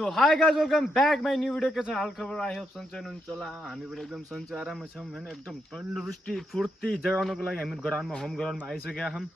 So hi guys welcome back my new video के छ हाल खबर आई होप सन्चै हुनुहुन्छ होला हामी पनि एकदम सन्चै आराममा छौँ होइन एकदम तन्दुरुस्ती फुर्ती जगाउनको लागि हामी ग्राउन्डमा होम ग्राउन्डमा आइसकेका छौँ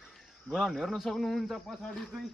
ग्राउन्ड हेर्न सक्नुहुन्छ पछाडि चाहिँ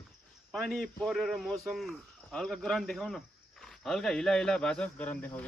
पानी परेर मौसम हल्का ग्राउन्ड देखाउन हल्का हिला हिला भएको छ ग्राउन्ड देखाउँछ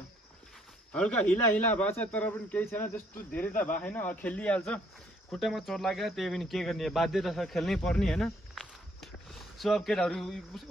हल्का हिला हिला भएको छ तर पनि केही छैन त्यस्तो धेरै त भएको छैन खेलिहाल्छ खुट्टामा चोट लाग्यो त्यही पनि के गर्ने बाध्यता छ खेल्नै पर्ने होइन सब केटाहरू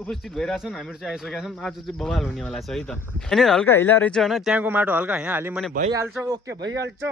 उपस्थित भइरहेछन् हामीहरू चाहिँ आइसकेका छौँ आज चाहिँ बवाल हुनेवाला छ है त यहाँनिर हल्का हिला रहेछ होइन त्यहाँको माटो हल्का यहाँ हाल्यो भने भइहाल्छ ओके भइहाल्छ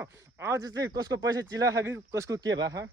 आज चाहिँ कसको पैसा चिला कि कसको के भएको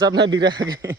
सपना बिग्राएको कि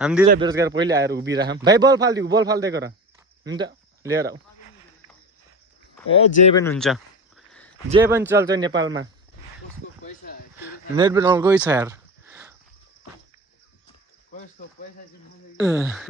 हामी दुईवटा बेरोजगार पहिले आएर उभिरहेछौँ भाइ बल फालिदिएको र हुन्छ लिएर आऊ ए जे पनि हुन्छ जे पनि चल्छ नेपालमा नेट पनि अर्कै छ यार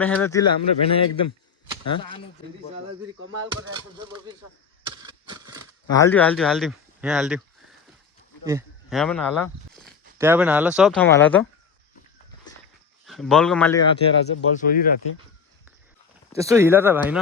मेहनतीले हाम्रो भेना एकदम हालिदियो यहाँ हालिदियो ए यहाँ पनि हाल त्यहाँ पनि हाल सब ठाउँमा हाल त बलको मालिक आएको थियो आज बल सोधिरहेको थिएँ त्यस्तो हिला त भएन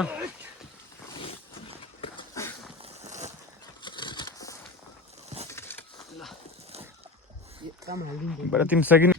बडा तिमी सकिन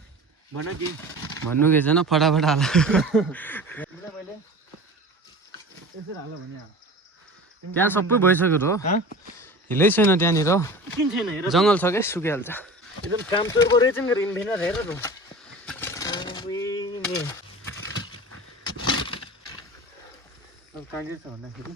भन्नु के छैन फटाफट हाल त्यहाँ सबै भइसक्यो र हिलै छैन त्यहाँनिर किन छैन हेर जङ्गल छ क्या सुकिहाल्छ एकदम काम चोरको रहेछ नि रिन भेना हेर त अब कहाँ छ भन्दाखेरि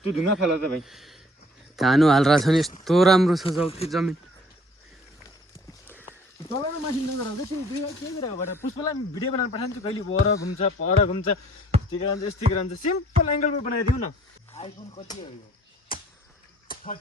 तँ ढुङ्गा फाल त भाइ धानु हालिरहेको छ नि यस्तो राम्रो छ जमिन तल माथि नगराउँदै तिमी दुई के गरेबाट पुष्पलाई भिडियो बनाएर पठाउँछु कहिले पर घुम्छ यस्तिकै रहन्छ सिम्पल एङ्गलमा बनाइदिउ न आइफोन कति हो यो 30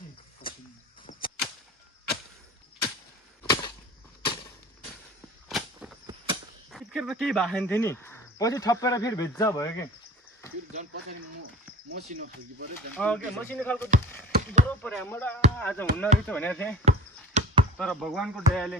इतकेर त केही भएको थियो नि पछि ठप्पेर फेरि भेज्जा भयो कि मसिनो खालको डरो पर्यो मलाई आज हुन्न रहेछ भनेको थिएँ तर भगवान्को दयाले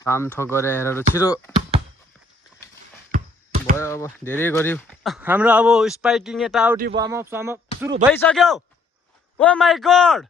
काम ठोक गरेर छिरो भयो अब धेरै गर्यो हाम्रो अब स्पाइकिङ यताउति वार्मअप सुरु भइसक्यो ओ माई गड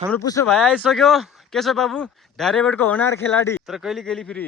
हाम्रो पुष्प भाइ आइसक्यो केशव बाबु ढारेबेटको होनार खेलाडी तर कहिले फेरि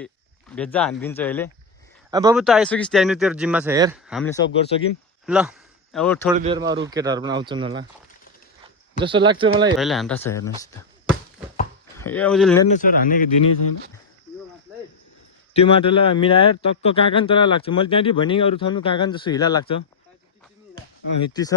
भेज्जा हानिदिन्छ अहिले अब बाबु त आइसकिस् त्यहाँनिर तेरो जिम्मा छ हेर हामीले सब गरिसक्यौँ ल अब थोरै देरमा अरू केटाहरू पनि आउँछन् होला जस्तो लाग्छ मलाई अहिले हान्टा छ हेर्नुहोस् त ए अब हेर्नु छोरा हानेको दिनै छैन त्यो माटोलाई मिलाएर टक्क काकान तर लाग्छ मैले त्यहाँदेखि भने अरू ठाउँमा काकान जस्तो हिला लाग्छ यति छ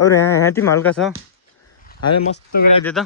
अरू यहाँ तिमी हल्का छ हाले मस्त गराइदियो त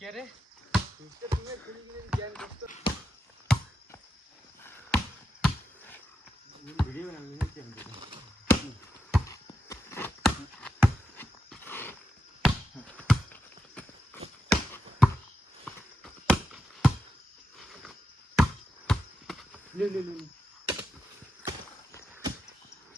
के अरे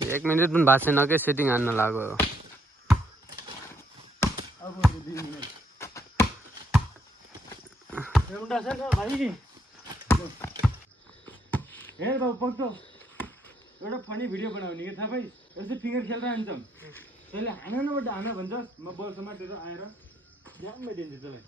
एक मिनट पनि भएको छैन के सेटिङ हान्न लाग्यो हेर बाबु पक्तो एउटा फनी भिडियो बनाउने कि थाहा पाइ यस्तै फिङ्गर खेल्दा हान्छौँ तैँले हान नबाट हान भन्छस् म बल समातेर आएर ड्याममै दिन्छु तँलाई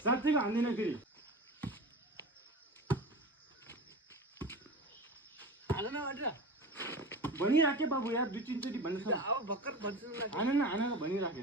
साँच्चैको हान्दिनँ फेरि भनिराखे बाबु यार 2-3 भन्नु हान भनिराखे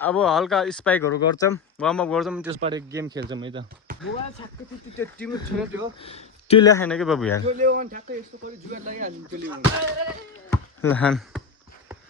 अब हल्का स्पाइकहरू गर्छौँ वार्मअप गर्छौँ त्यसबाट गेम खेल्छौँ है त त्यो ल्याएन कि बाबु यार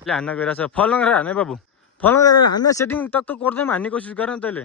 हान्न गइरहेको छ फल गरेर हाने बाबु फल गरेर हान्न सेटिङ टक्क कोर्दै हान्ने कोसिस गर न तैँले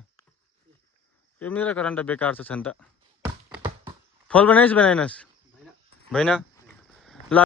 यो मेरो करन्ट बेकार छ नि त फल बनाइनस् भएन ल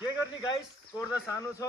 के गर्ने गाइस कोर्दा सानो छ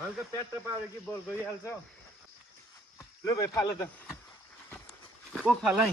हल्का प्याट्ट पाऱ्यो कि बल गइहाल्छ ल भाइ फाल त कोक फाल है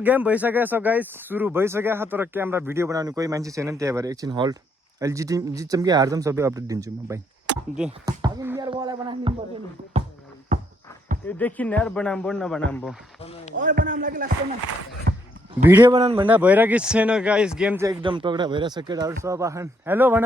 गेम भइसकेको छ गाइस, सुरु भइसकेको छ, तर क्यामेरा भिडियो बनाउने कोही मान्छे छैन, त्यही भएर एकछिन हल्ट। अहिले जित्छौँ कि हार्छौँ सबै अपडेट दिन्छु म भाइ। देखिन यार बनाम बोल नबनाम बो भिडियो बनाउनु भन्दा भइरहेको छैन गाइस, गेम चाहिँ एकदम तगडा भइरहेछ केटाहरू सब आछन्। हेलो भन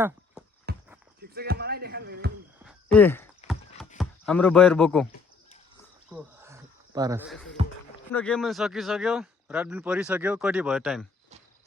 ए हाम्रो बयर बोको पारस। हाम्रो गेम पनि सकिसक्यो, रात पनि परिसक्यो, कति भयो टाइम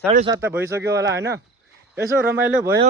7:30 त भइसक्यो होला होइन। यसो रमाइलो भयो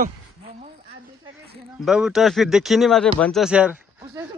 बाबु, तर फेरि देखिने मात्रै भन्छस् यार।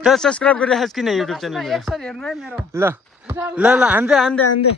तर सब्सक्राइब गरिराखेस् किन युट्युब च्यानल ल ल ल हान्दै हान्दै हान्दै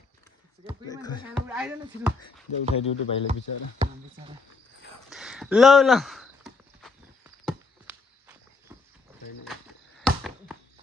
उठाइदिउ त भाइले बिचारा। ल ल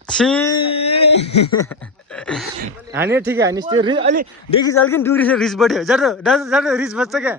छि हाने ठिकै हानिस्, त्यो रिस अलि देखि अलिकति दुरी छ, रिस बढ्यो जाडो जाडो रिस बच्छ क्या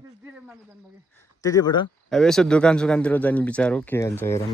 त्यतिबाट। अब यसो दोकान सुकानतिर जाने विचार हो, के हाल्छ हेर म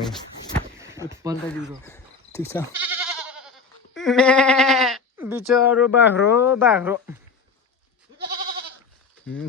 ठिक छ। बिचारो बाख्रो बाख्रो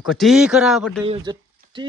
कति कराबाट यो जति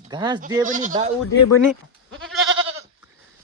घाँस दिए पनि बाउ दिए पनि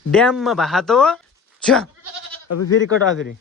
ड्याममा भात हो छ। अब फेरि कटा फेरि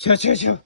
छ छ छ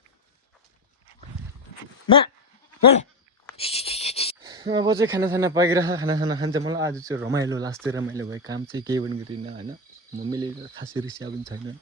अब चाहिँ खानासाना पाकिरहेको, खानासाना खान्छ। मलाई आज चाहिँ रमाइलो लाग्छ, रमाइलो भयो। काम चाहिँ केही पनि गरिनँ होइन, मम्मीले खासै रिसिया पनि छैन।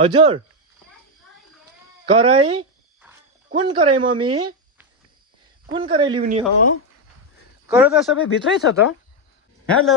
हजुर कराई कुन कराई मम्मी, कुन कराई ल्याउने हो? कराई त सबै भित्रै छ त। हेलो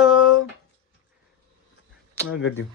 गरिदिउँ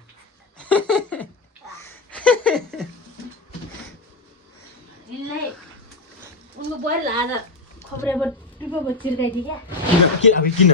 किन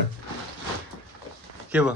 के भयो?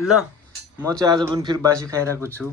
ल म चाहिँ आज पनि फेरि बासी खाइरहेको छु,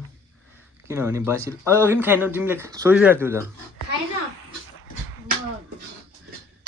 किनभने बासी अघि पनि खाएनौ तिमीले, सोचिरहेको थियौ त।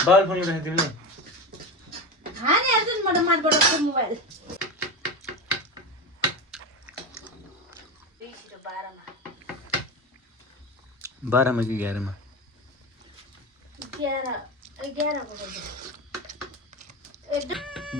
बाल फोन राखेको तिमीले बाह्रमा कि 11मा? 11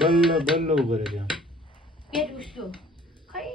बल्ल बल्ल गरेर पेट उसको खै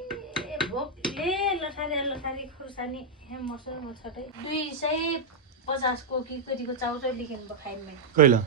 भोकले लथारी खुर्सानी मसर मछटै 250 को कि कतिको चाउचाउ लेखेर खाइन् मैले। कहिले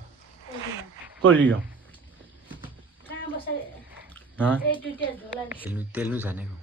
कलियो कहाँ बसे ए दुईटा झोला तेल्नु जानेको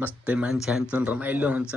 मस्तै मान्छे आन्छन्, रमाइलो हुन्छ।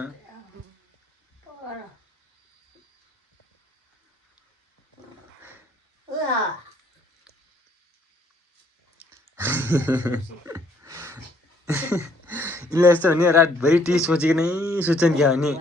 यिनले यस्तो भने रातभरि टी सोचिकन सुत्छन् क्या भने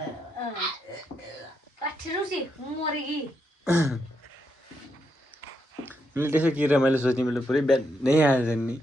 मैले त्यसो कि रमाइलो सोच्ने, मैले पुरै बिहानै आएछन् नि।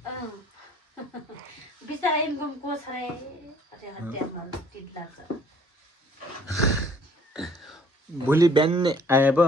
भोलि बिहानै आए पो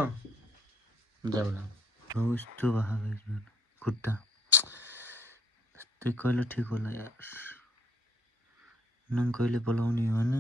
जाउँला यस्तो भएको खुट्टा यस्तै कहिले ठिक होला यार, नङ कहिले बोलाउने हो होइन।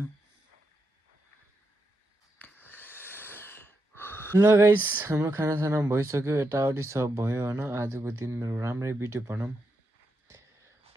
ल गाइस हाम्रो खानासाना भइसक्यो, यताउति सब भयो होइन। आजको दिन मेरो राम्रै बित्यो भनौँ।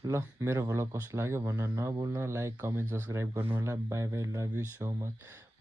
ल मेरो भ्लग कस्तो लाग्यो भन्न नभुल्नु, लाइक कमेन्ट सब्सक्राइब गर्नु होला। By by, love you so much.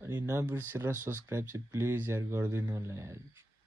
अनि नबिर्सेर सब्सक्राइब चाहिँ प्लिज यार गरिदिनु होला यार,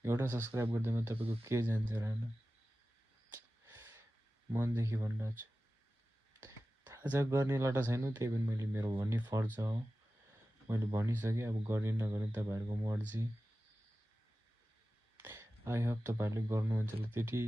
एउटा सब्सक्राइब गर्दैमा तपाईँको के जान्छ र होइन, मनदेखि भनिरहेको छु। थाहा छ गर्ने लटा छैन, त्यही पनि मैले मेरो भन्ने फर्ज हो, मैले भनिसकेँ। अब गर्ने नगर्ने तपाईँहरूको मर्जी। आई होप तपाईँहरूले गर्नुहुन्छ होला, त्यति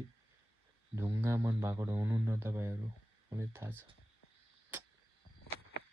ढुङ्गा मन भएको हुनुहुन्न तपाईँहरू, मलाई थाहा छ।